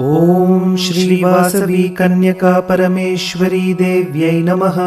ओम श्री वासवी कन्यका परमेश्वरी देव्यै नमः।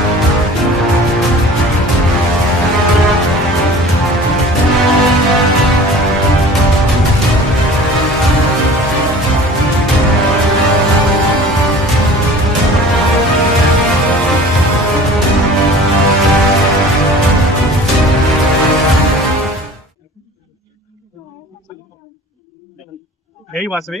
జై వాసవి.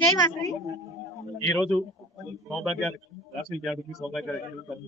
జై వాసవి. ఈ రోజు సౌభాగ్య రాష్ట్ర విద్యార్థి సౌభాగ్య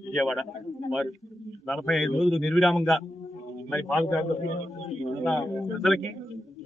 విజయవాడ వారు 45 రోజులు నిర్విరామంగా మరి ప్రజలకి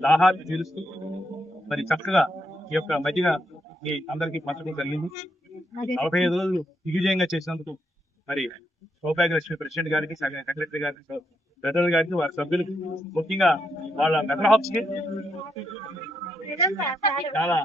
దాహాన్ని తీరుస్తూ మరి చక్కగా ఈ యొక్క మధ్య మీ అందరికీ పంచడం జరిగింది. 45 రోజులు దిగ్విజయంగా చేసినందుకు మరి సౌభాగ్యలక్ష్మి ప్రెసిడెంట్ గారికి, సెక్రటరీ గారికి, పెద్దల గారికి, వారి సభ్యులకి, ముఖ్యంగా వాళ్ళ మెథడ్ హౌస్ కి చాలా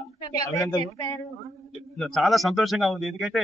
అభినందనలు. చాలా సంతోషంగా ఉంది. ఎందుకంటే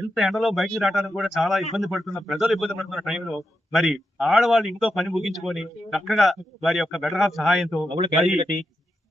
ఇంత ఎండలో బయటికి రావడానికి కూడా చాలా ఇబ్బంది పడుతున్న ప్రజలు ఇబ్బంది పడుతున్న టైంలో మరి ఆడవాళ్ళు ఇంకో పని ముగించుకొని చక్కగా వారి యొక్క బెటర్ హాఫ్ సహాయంతో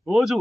రోజు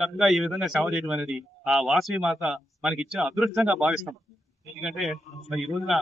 చక్కగా ఈ విధంగా సేవ చేయడం అనేది ఆ వాసవి మాత మనకి ఇచ్చిన అదృష్టంగా భావిస్తాం. ఎందుకంటే మరి ఈ రోజున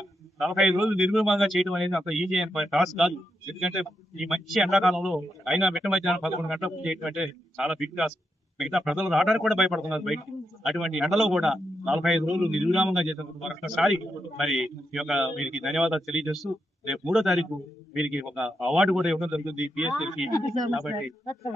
45 రోజులు నిర్విరామంగా చేయడం అనేది అంత ఈజీ అయిన టాస్క్ కాదు. ఎందుకంటే ఈ మంచి ఎండాకాలంలో అయినా మిట్ట మధ్యాహ్నం 11 గంటలకు చేయడం అంటే చాలా బిగ్ టాస్క్. మిగతా ప్రజలు రావడానికి కూడా భయపడుతున్నారు బయటికి. అటువంటి ఎండలో కూడా 45 రోజులు నిర్విరామంగా చేసినందుకు మరొకసారి మరి ఈ యొక్క వీరికి ధన్యవాదాలు తెలియజేస్తూ రేపు 3వ తారీఖు వీరికి ఒక అవార్డు కూడా ఇవ్వడం జరుగుతుంది పిఎస్టీకి. కాబట్టి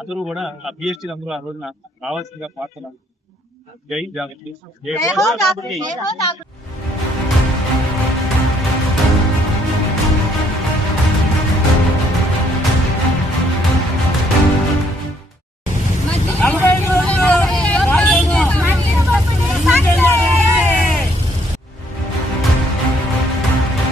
అందరూ కూడా ఆ పిఎస్టీ అందరూ ఆ రోజున రావాల్సిందిగా పాడుతున్నారు. జై జాగృతి.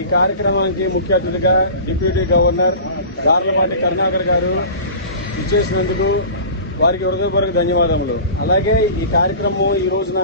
ఈ కార్యక్రమానికి ముఖ్య అతిథిగా డిప్యూటీ గవర్నర్ గార్లపాటి కరుణాకర్ గారు ఇచ్చేసినందుకు వారికి హృదయపూర్వక ధన్యవాదములు. అలాగే ఈ కార్యక్రమం ఈ రోజున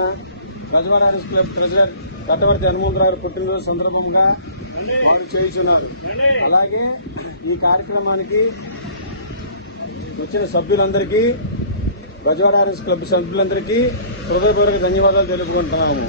Bezawada RS club treasurer Kattavarthi Hanumantharao పుట్టినరోజు సందర్భంగా వారు చేస్తున్నారు. అలాగే ఈ కార్యక్రమానికి వచ్చిన సభ్యులందరికీ, బెజవాడ ఆర్ఎస్ క్లబ్ సభ్యులందరికీ హృదయపూర్వక ధన్యవాదాలు తెలుపుకుంటున్నాము.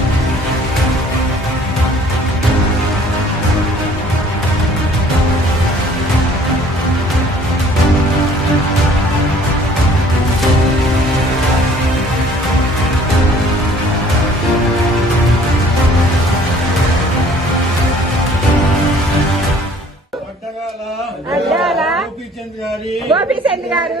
గోపీచంద్ గారు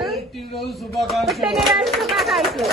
శుభాకాంక్షలు.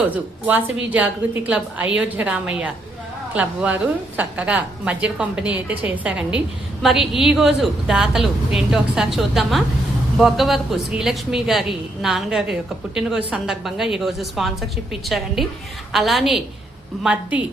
ఈరోజు వాసవి జాగృతి క్లబ్ అయోధ్య రామయ్య క్లబ్ వారు చక్కగా మజ్జిగ పంపిణీ అయితే చేశారండి. మరి ఈ రోజు దాతలు ఏంటో ఒకసారి చూద్దామా. బొగ్గవరపు శ్రీలక్ష్మి గారి నాన్నగారి యొక్క పుట్టినరోజు సందర్భంగా ఈ రోజు స్పాన్సర్షిప్ ఇచ్చారండి. అలానే మద్ది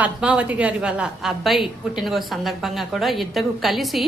పద్మావతి గారి వాళ్ళ అబ్బాయి పుట్టినరోజు సందర్భంగా కూడా ఇద్దరు కలిసి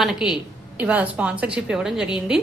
మనకి ఇవాళ స్పాన్సర్షిప్ ఇవ్వడం జరిగింది.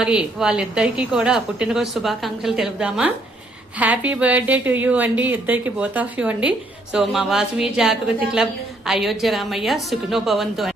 మరి వాళ్ళిద్దరికి కూడా పుట్టినరోజు శుభాకాంక్షలు తెలుపుదామా. హ్యాపీ బర్త్డే టు యూ అండి, ఇద్దరికి బోత్ ఆఫ్ యూ అండి. సో మా వాసవి జాగృతి క్లబ్ అయోధ్య రామయ్య సుఖినో భవంతు.